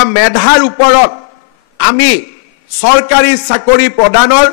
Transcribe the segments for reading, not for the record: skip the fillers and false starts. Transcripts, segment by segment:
বা মেধাৰ ওপৰত আমি সৰকাৰী চাকৰি প্ৰদানৰ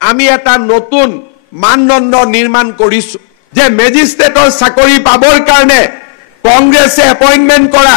আমি এটা নতুন মানদণ্ড নিৰ্মাণ কৰিছো যে মেজিষ্ট্ৰেটৰ চাকৰি পাবৰ কাৰণে কংগ্ৰেছে এপইন্টমেন্ট কৰা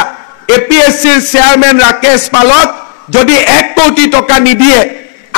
এপিএসসিৰ চেয়াৰম্যান ৰাকেশ পালক যদি 1 কোটি টকা নিদিয়ে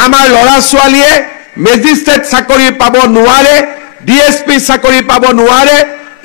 আমাৰ লৰা ছোৱালীয়ে মেজিষ্ট্ৰেট চাকৰি পাব নোৱাৰে ডিএসপি চাকৰি পাব নোৱাৰে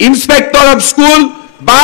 ইন্সপেক্টৰ অফ স্কুল বা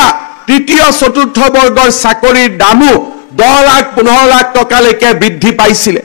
তৃতীয় চতুৰ্থ বৰ্গৰ চাকৰিৰ দামো 10 লাখ 15 লাখ টকালৈকে বৃদ্ধি পাইছিল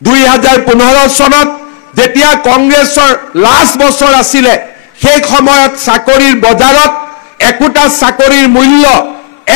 2015 চনত যেতিয়া কংগ্ৰেছৰ লাষ্ট বছৰ আছিল সেই সময়ত চাকৰিৰ বজাৰত একোটা চাকৰিৰ মূল্য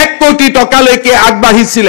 1 কোটি টকালৈকে আগবাঢ়িছিল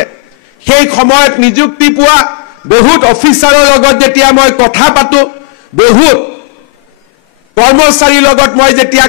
সেই সময়ত নিযুক্তি পোৱা বহুত অফিচাৰৰ লগত যেতিয়া মই কথা পাতো বহুত কৰ্মচাৰীৰ লগত মই যেতিয়া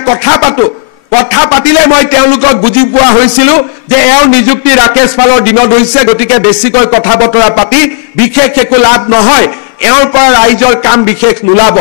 কথা পাতিলে মই তেওঁলোকক বুজি পোৱা হৈছিল যে এও নিযুক্তি ৰাকেশ পালৰ দিনত হৈছে গতিকে বেছিকৈ কথা বতৰা পাতি বিশেষ একো লাভ নহয় এওঁৰ পৰা ৰাইজৰ কাম বিশেষ নোলাব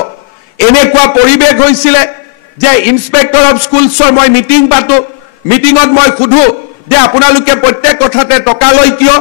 এনেকুৱা পৰিবেশ হৈছিল যে ইন্সপেক্টৰ অফ স্কুলছৰ মই মিটিং পাতো মিটিংত মই খুধু যে আপোনালোকে প্ৰত্যেক কথাতে টকা লৈ কিয়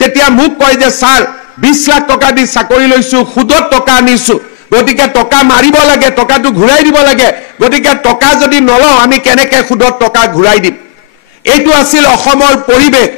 তেতিয়া মোক কয় যে স্যাৰ 20 লাখ টকা দি চাকৰি লৈছো খুদত টকা আনিছো গতিকে টকা মাৰিব লাগে টকাটো ঘূৰাই দিব লাগে গতিকে টকা যদি নলও আমি কেনেকে খুদত টকা ঘূৰাই দিম এইটো আছিল অসমৰ পৰিবেশ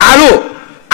আৰু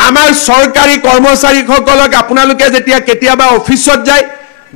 আমাৰ সৰকাৰী কৰ্মচাৰীসকলক আপোনালোকে যেতিয়া কেতিয়াবা অফিচত যায়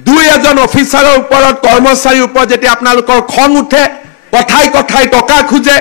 দুই এজন অফিচাৰৰ ওপৰত কৰ্মচাৰীৰ ওপৰত যেতিয়া আপোনালোকৰ খং উঠে কথাই টকা খুজে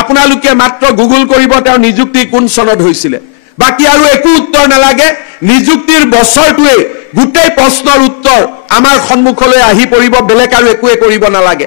আপোনালোকে মাত্ৰ গুগল কৰিব তেওঁ নিযুক্তি কোন চনত হৈছিল বাকি আৰু একো উত্তৰ নালাগে নিযুক্তিৰ বছৰটোৱে গুটেই প্ৰশ্নৰ উত্তৰ আমাৰ সন্মুখলৈ আহি পৰিব বেলেগ আৰু একোৱে কৰিব নালাগে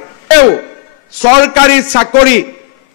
সৰকাৰী চাকৰি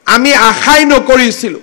আমি আশাই নকৰিছিল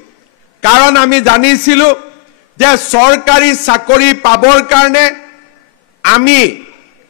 কাৰণ আমি জানিছিল যে সৰকাৰী চাকৰি পাবৰ কাৰণে আমি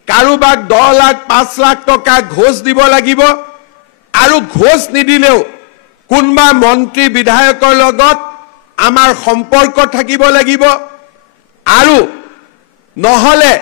কাৰোবাক 10 লাখ 5 লাখ টকা ঘোষ দিব লাগিব আৰু ঘোষ নিদিলেও কোনবা মন্ত্ৰী বিধায়কৰ লগত আমাৰ সম্পৰ্ক থাকিব লাগিব আৰু নহলে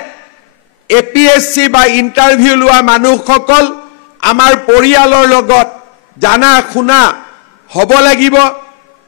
এপিএসসি বা ইন্টাৰভিউ লোৱা মানুহসকল আমাৰ পৰিয়ালৰ লগত জানা শুনা হ'ব লাগিব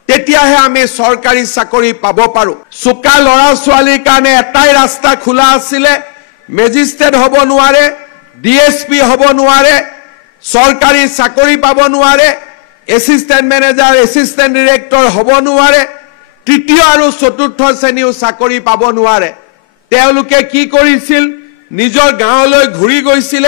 তেতিয়াহে আমি সৰকাৰী চাকৰি পাব পাৰো সুকা লৰা ছোৱালীৰ কাৰণে এটাই ৰাস্তা খোলা আছিল মেজিষ্ট্ৰেট হ'ব নোৱাৰে ডিএসপি হ'ব নোৱাৰে সৰকাৰী চাকৰি পাব নোৱাৰে এসিস্ট্যান্ট ম্যানেজাৰ এসিস্ট্যান্ট ডিৰেক্টৰ হ'ব নোৱাৰে তৃতীয় আৰু চতুৰ্থ শ্ৰেণীও চাকৰি পাব নোৱাৰে তেওঁলোকে কি কৰিছিল নিজৰ গাঁৱলৈ ঘূৰি গৈছিল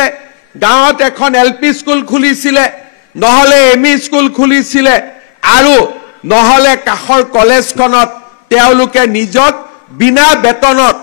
গাঁৱত এখন এলপি স্কুল খুলিছিল নহলে এমই স্কুল খুলিছিল আৰু নহলে কাখৰ কলেজখনত তেওঁলোকে নিজক বিনা বেতনত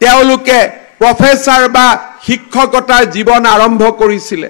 তেওঁলোকে প্ৰফেসৰ বা শিক্ষকতাৰ জীৱন আৰম্ভ কৰিছিল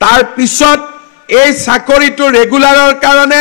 তাৰ পিছত এই চাকৰিটো ৰেগুলাৰৰ কাৰণে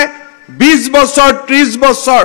20 বছৰ 30 বছৰ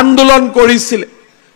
আন্দোলন কৰিছিল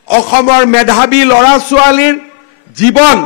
অসমৰ মেধাবী লৰা ছোৱালীৰ জীৱন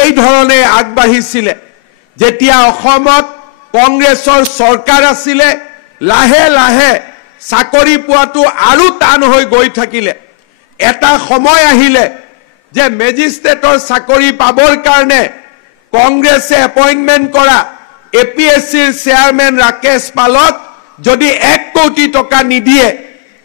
এই ধৰণে আগবাঢ়িছিল যেতিয়া অসমত কংগ্ৰেছৰ চৰকাৰ আছিল লাহে লাহে চাকৰি পোৱাটো আৰু টান হৈ গৈ থাকিলে এটা সময় আহিলে যে মেজিষ্ট্ৰেটৰ চাকৰি পাবৰ কাৰণে কংগ্ৰেছে এপইন্টমেন্ট কৰা এপিএসসিৰ চেয়াৰম্যান ৰাকেশ পালক যদি 1 কোটি টকা নিদিয়ে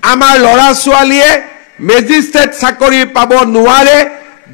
আমাৰ লৰা ছোৱালীয়ে মেজিষ্ট্ৰেট চাকৰি পাব নোৱাৰে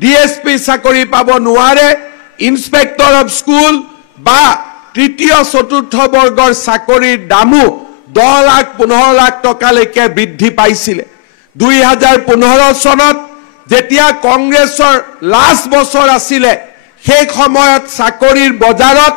ডিএসপি চাকৰি পাব নোৱাৰে ইন্সপেক্টৰ অফ স্কুল বা তৃতীয় চতুৰ্থ বৰ্গৰ চাকৰিৰ দামো 10 লাখ 15 লাখ টকালৈকে বৃদ্ধি পাইছিল 2015 চনত যেতিয়া কংগ্ৰেছৰ লাষ্ট বছৰ আছিল সেই সময়ত চাকৰিৰ বজাৰত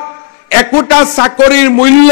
একোটা চাকৰিৰ মূল্য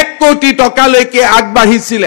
1 কোটি টকালৈকে আগবাঢ়িছিল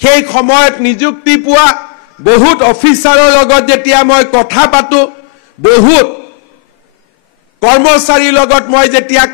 সেই সময়ত নিযুক্তি পোৱা বহুত অফিচাৰৰ লগত যেতিয়া মই কথা পাতো বহুত কৰ্মচাৰীৰ লগত মই যেতিয়া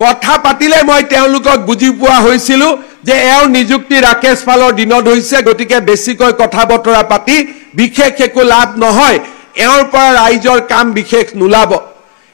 কথা পাতিলে মই তেওঁলোকক বুজি পোৱা হৈছিল যে এও নিযুক্তি ৰাকেশ পালৰ দিনত হৈছে গতিকে বেছিকৈ কথা বতৰা পাতি বিশেষ একো লাভ নহয় এওঁৰ পৰা ৰাইজৰ কাম বিশেষ নোলাব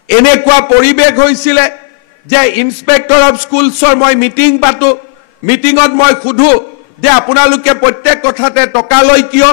এনেকুৱা পৰিবেশ হৈছিল যে ইন্সপেক্টৰ অফ স্কুলছৰ মই মিটিং পাতো মিটিংত মই খুধু যে আপোনালোকে প্ৰত্যেক কথাতে টকা লৈ কিয়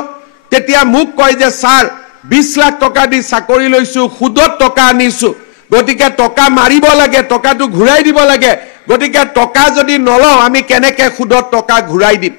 তেতিয়া মোক কয় যে স্যাৰ 20 লাখ টকা দি চাকৰি লৈছো খুদত টকা আনিছো গতিকে টকা মাৰিব লাগে টকাটো ঘূৰাই দিব লাগে গতিকে টকা যদি নলও আমি কেনেকে খুদত টকা ঘূৰাই দিম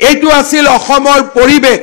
এইটো আছিল অসমৰ পৰিবেশ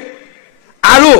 আৰু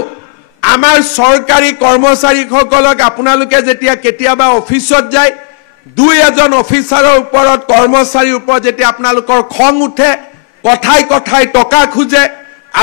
আমাৰ চৰকাৰী কৰ্মচাৰীসকলক আপোনালোকে যেতিয়া কেতিয়াবা অফিচত যায়, দুই এজন অফিচাৰৰ ওপৰত কৰ্মচাৰীৰ ওপৰত যেতিয়া আপোনালোকৰ খং উঠে, কথাই কথাই টকা খোজে,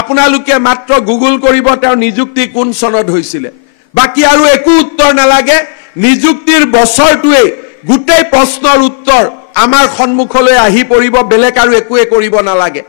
আপোনালোকে মাত্ৰ গুগল কৰিব তেওঁৰ নিযুক্তি কোন চনত হৈছিলে। বাকি আৰু একো উত্তৰ নালাগে। নিযুক্তিৰ বছৰটোৱে গোটেই প্ৰশ্নৰ উত্তৰ আমাৰ সন্মুখলৈ আহি পৰিব, বেলেগ আৰু একোৱে কৰিব নালাগে।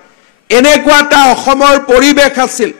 এনেকুৱা এটা অসমৰ পৰিৱেশ আছিল।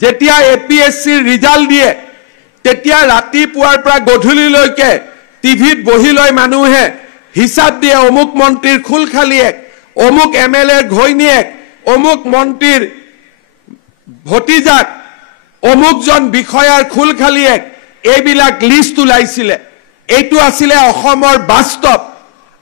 যেতিয়া APSCৰ ৰিজাল্ট দিয়ে, তেতিয়া ৰাতিপুৱাৰ পৰা গধূলিলৈকে টিভিত বহি লৈ মানুহে হিচাপ দিয়ে, অমুক মন্ত্ৰীৰ খুলখালিয়েক, অমুক MLAৰ ঘৈণীয়েক, অমুক মন্ত্ৰীৰ ভতিজাক, অমুকজন বিষয়াৰ খুলখালিয়েক, এইবিলাক লিষ্ট ওলাইছিলে। এইটো আছিলে অসমৰ বাস্তৱ।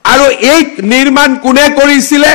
আৰু এই নিৰ্মাণ কোনে কৰিছিলে?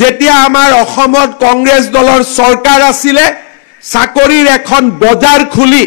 যেতিয়া আমাৰ অসমত কংগ্ৰেছ দলৰ চৰকাৰ আছিলে, চাকৰিৰ এখন বজাৰ খুলি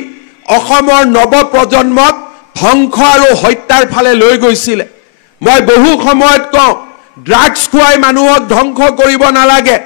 অসমৰ নৱপ্ৰজন্মক ধ্বংস আৰু হত্যাৰ ফালে লৈ গৈছিলে। মই বহু সময়ত কওঁ, ড্ৰাগছ খুৱাই মানুহক ধ্বংস কৰিব নালাগে,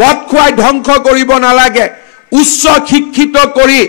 মদ খুৱাই ধ্বংস কৰিব নালাগে। উচ্চ শিক্ষিত কৰি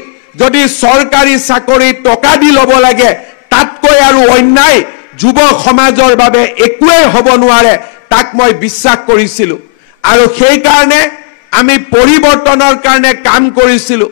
যদি চৰকাৰী চাকৰি টকা দি ল'ব লাগে, তাতকৈ আৰু অন্যায় যুৱ সমাজৰ বাবে একোৱেই হ'ব নোৱাৰে, তাক মই বিশ্বাস কৰিছিলোঁ। আৰু সেইকাৰণে আমি পৰিৱৰ্তনৰ কাৰণে কাম কৰিছিলোঁ।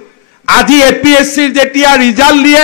আজি APSCৰ যেতিয়া ৰিজাল্ট দিয়ে,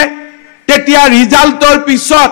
তেতিয়া ৰিজাল্টৰ পিছত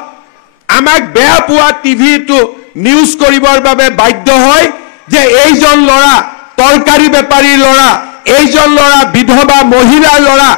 আমাক বেয়া পোৱা টিভিটো নিউজ কৰিবৰ বাবে বাধ্য হয় যে এইজন ল'ৰা তৰকাৰী বেপাৰীৰ ল'ৰা, এইজন ল'ৰা বিধৱা মহিলাৰ ল'ৰা,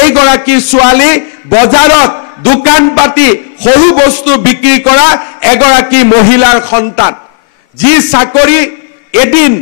এইগৰাকী ছোৱালী বজাৰত দোকান পাতি সৰু বস্তু বিক্ৰী কৰা এগৰাকী মহিলাৰ সন্তান। যি চাকৰি এদিন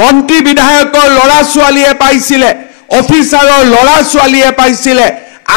মন্ত্ৰী বিধায়কৰ ল'ৰা ছোৱালীয়ে পাইছিলে, অফিচাৰৰ ল'ৰা ছোৱালীয়ে পাইছিলে,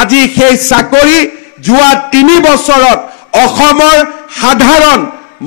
আজি সেই চাকৰি যোৱা 3 বছৰত অসমৰ সাধাৰণ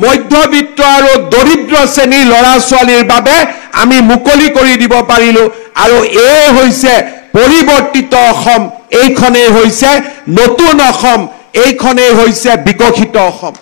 মধ্যবিত্ত আৰু দৰিদ্ৰ শ্ৰেণীৰ ল'ৰা ছোৱালীৰ বাবে আমি মুকলি কৰি দিব পাৰিলো। আৰু এই হৈছে পৰিৱৰ্তিত অসম, এইখনেই হৈছে নতুন অসম, এইখনেই হৈছে বিকশিত অসম।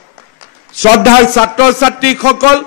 শ্ৰদ্ধাৰ ছাত্ৰ ছাত্ৰীসকল,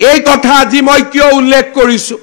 এই কথা আজি মই কিয় উল্লেখ কৰিছো?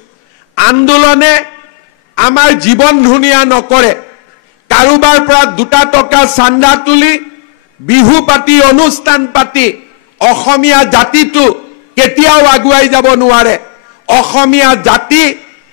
আন্দোলনে আমাৰ জীৱন ধুনীয়া নকৰে। কাৰোবাৰ পৰা 2 টকা চান্দা তুলি বিহু পাতি অনুষ্ঠান পাতি অসমীয়া জাতিটো কেতিয়াও আগুৱাই যাব নোৱাৰে। অসমীয়া জাতি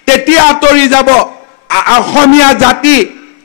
তেতিয়া আঁতৰি যাব, অসমীয়া জাতি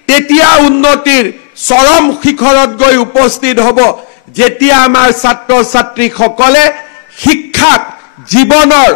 তেতিয়া উন্নতিৰ চৰম শিখৰত গৈ উপস্থিত হ'ব, যেতিয়া আমাৰ ছাত্ৰ ছাত্ৰীসকলে শিক্ষাক জীৱনৰ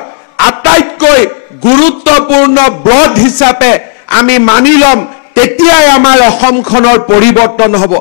আটাইতকৈ গুৰুত্বপূৰ্ণ ব্ৰড হিচাপে আমি মানি ল'ম, তেতিয়াই আমাৰ অসমখনৰ পৰিৱৰ্তন হ'ব।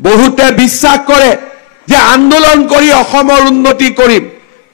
বহুতে বিশ্বাস কৰে যে আন্দোলন কৰি অসমৰ উন্নতি কৰিম।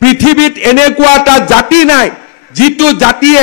পৃথিৱীত এনেকুৱা এটা জাতি নাই যিটো জাতিয়ে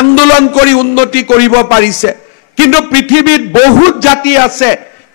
আন্দোলন কৰি উন্নতি কৰিব পাৰিছে। কিন্তু পৃথিৱীত বহুত জাতি আছে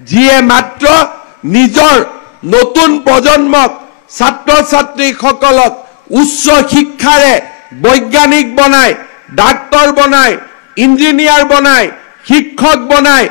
যিয়ে মাত্ৰ নিজৰ নতুন প্ৰজন্মক, ছাত্ৰ ছাত্ৰীসকলক উচ্চ শিক্ষাৰে বৈজ্ঞানিক বনায়, ডাক্তৰ বনায়, ইঞ্জিনিয়াৰ বনায়, শিক্ষক বনায়,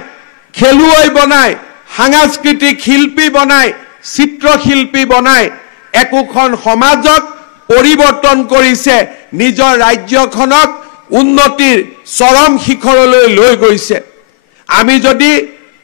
খেলুৱৈ বনায়, সাংস্কৃতিক শিল্পী বনায়, চিত্ৰশিল্পী বনায়, একোখন সমাজক পৰিৱৰ্তন কৰিছে, নিজৰ ৰাজ্যখনক উন্নতিৰ চৰম শিখৰলৈ লৈ গৈছে। আমি যদি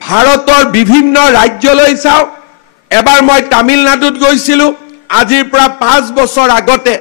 ভাৰতৰ বিভিন্ন ৰাজ্যলৈ চাওঁ, এবাৰ মই তামিলনাডুত গৈছিলোঁ, আজিৰ পৰা 5 বছৰ আগতে।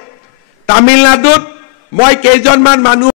তামিলনাডুত মই কেইজনমান মানুহ